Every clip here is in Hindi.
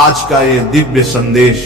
आज का ये दिव्य संदेश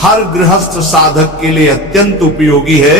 हर गृहस्थ साधक के लिए अत्यंत उपयोगी है।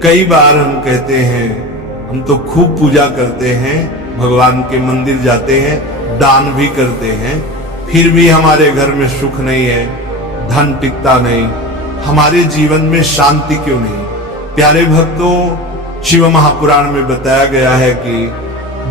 कई बार हम कहते हैं, हम तो खूब पूजा करते हैं, भगवान के मंदिर जाते हैं, दान भी करते हैं, फिर भी हमारे घर में सुख नहीं है, धन टिकता नहीं, हमारे जीवन में शांति क्यों नहीं। प्यारे भक्तों, शिव महापुराण में बताया गया है कि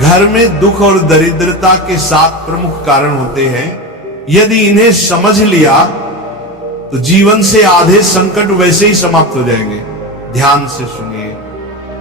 घर में दुख और दरिद्रता के 7 प्रमुख कारण होते हैं। यदि इन्हें समझ लिया तो जीवन से आधे संकट वैसे ही समाप्त हो जाएंगे। ध्यान से सुनिए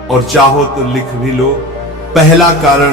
और चाहो तो लिख भी लो। पहला कारण,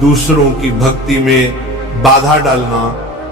दूसरों की भक्ति में बाधा डालना।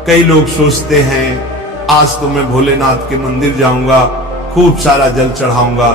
कई लोग सोचते हैं आज तो मैं भोलेनाथ के मंदिर जाऊंगा, खूब सारा जल चढ़ाऊंगा,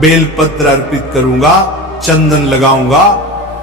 बेलपत्र अर्पित करूंगा, चंदन लगाऊंगा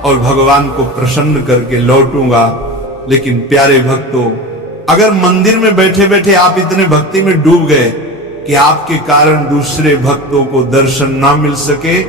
और भगवान को प्रसन्न करके लौटूंगा। लेकिन प्यारे भक्तों, अगर मंदिर में बैठे बैठे आप इतने भक्ति में डूब गए कि आपके कारण दूसरे भक्तों को दर्शन ना मिल सके,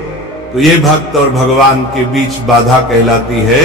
तो ये भक्त और भगवान के बीच बाधा कहलाती है।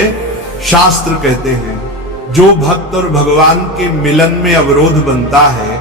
शास्त्र कहते हैं जो भक्त और भगवान के मिलन में अवरोध बनता है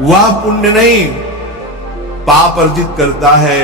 वह पुण्य नहीं, पाप अर्जित करता है।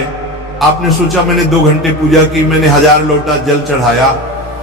आपने सोचा मैंने 2 घंटे पूजा की, मैंने 1000 लोटा जल चढ़ाया,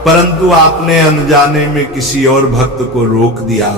परंतु आपने अनजाने में किसी और भक्त को रोक दिया,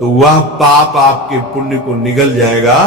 तो वह पाप आपके पुण्य को निगल जाएगा।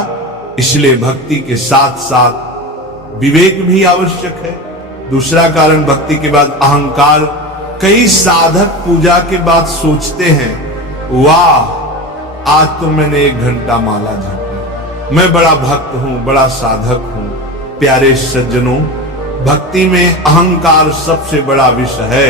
इसलिए भक्ति के साथ साथ विवेक भी आवश्यक है। दूसरा कारण, भक्ति के बाद अहंकार। कई साधक पूजा के बाद सोचते हैं, वाह आज तो मैंने 1 घंटा माला जपी, मैं बड़ा भक्त हूं, बड़ा साधक हूं। प्यारे सज्जनों, भक्ति में अहंकार सबसे बड़ा विष है।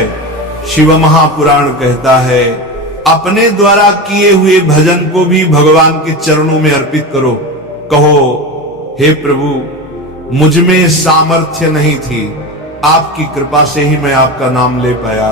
शिव महापुराण कहता है, अपने द्वारा किए हुए भजन को भी भगवान के चरणों में अर्पित करो। कहो, हे प्रभु मुझ में सामर्थ्य नहीं थी, आपकी कृपा से ही मैं आपका नाम ले पाया।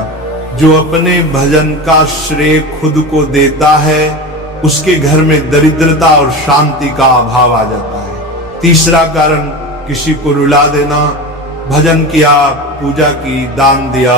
जो अपने भजन का श्रेय खुद को देता है उसके घर में दरिद्रता और शांति का अभाव आ जाता है। तीसरा कारण, किसी को रुला देना। भजन किया, पूजा की, दान दिया,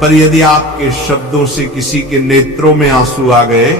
पर यदि आपके शब्दों से किसी के नेत्रों में आंसू आ गए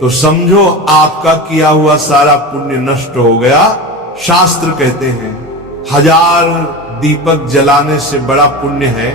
तो समझो आपका किया हुआ सारा पुण्य नष्ट हो गया। शास्त्र कहते हैं 1000 दीपक जलाने से बड़ा पुण्य है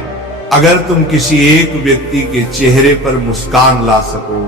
अगर तुम किसी एक व्यक्ति के चेहरे पर मुस्कान ला सको।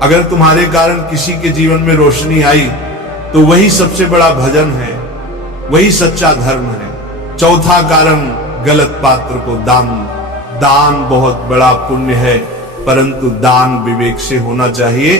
अगर तुम्हारे कारण किसी के जीवन में रोशनी आई तो वही सबसे बड़ा भजन है, वही सच्चा धर्म है। चौथा कारण, गलत पात्र को दान। दान बहुत बड़ा पुण्य है, परंतु दान विवेक से होना चाहिए।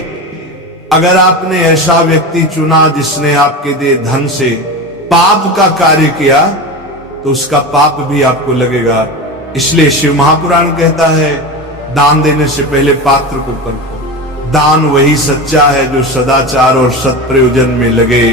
अगर आपने ऐसा व्यक्ति चुना जिसने आपके लिए धन से पाप का कार्य किया तो उसका पाप भी आपको लगेगा। इसलिए शिव महापुराण कहता है, दान देने से पहले पात्र को परखो। दान वही सच्चा है जो सदाचार और सत्प्रयोजन में लगे।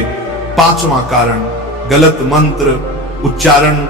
5वां कारण, गलत मंत्र उच्चारण।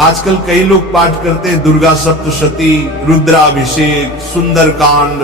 आजकल कई लोग पाठ करते हैं दुर्गा सप्तशती, रुद्राभिषेक, सुंदरकांड,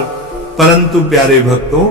परंतु प्यारे भक्तों,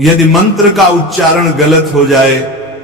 यदि मंत्र का उच्चारण गलत हो जाए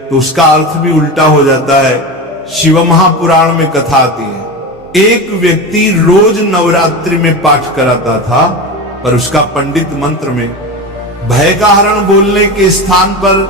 तो उसका अर्थ भी उल्टा हो जाता है। शिव महापुराण में कथा आती है, एक व्यक्ति रोज नवरात्रि में पाठ कराता था, पर उसका पंडित मंत्र में भय का हरण बोलने के स्थान पर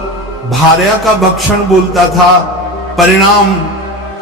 भार्या का भक्षण बोलता था। परिणाम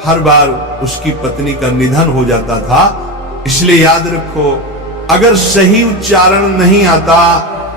हर बार उसकी पत्नी का निधन हो जाता था। इसलिए याद रखो, अगर सही उच्चारण नहीं आता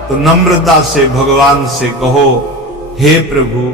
तो नम्रता से भगवान से कहो, हे प्रभु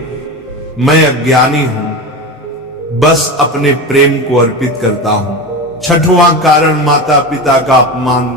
मैं अज्ञानी हूं, बस अपने प्रेम को अर्पित करता हूं। 6वां कारण, माता पिता का अपमान।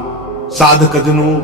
साधकजनों,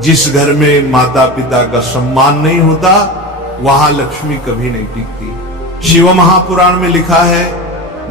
जिस घर में माता पिता का सम्मान नहीं होता वहां लक्ष्मी कभी नहीं टिकती। शिव महापुराण में लिखा है,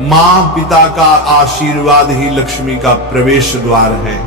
मां पिता का आशीर्वाद ही लक्ष्मी का प्रवेश द्वार है।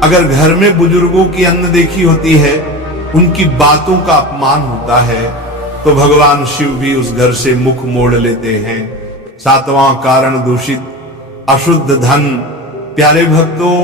अगर घर में बुजुर्गों की अनदेखी होती है, उनकी बातों का अपमान होता है, तो भगवान शिव भी उस घर से मुख मोड़ लेते हैं। 7वां कारण, दूषित अशुद्ध धन। प्यारे भक्तों,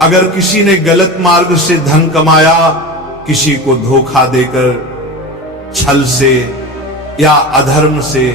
अगर किसी ने गलत मार्ग से धन कमाया, किसी को धोखा देकर, छल से या अधर्म से,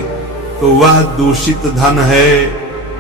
तो वह दूषित धन है।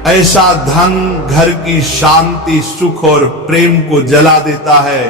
ऐसा धन घर की शांति, सुख और प्रेम को जला देता है।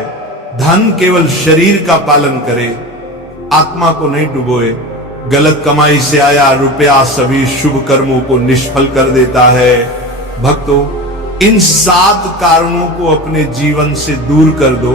धन केवल शरीर का पालन करे, आत्मा को नहीं डुबोए। गलत कमाई से आया रुपया सभी शुभ कर्मों को निष्फल कर देता है। भक्तों, इन 7 कारणों को अपने जीवन से दूर कर दो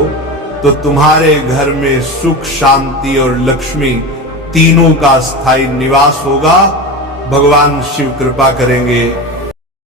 तो तुम्हारे घर में सुख, शांति और लक्ष्मी तीनों का स्थायी निवास होगा। भगवान शिव कृपा करेंगे।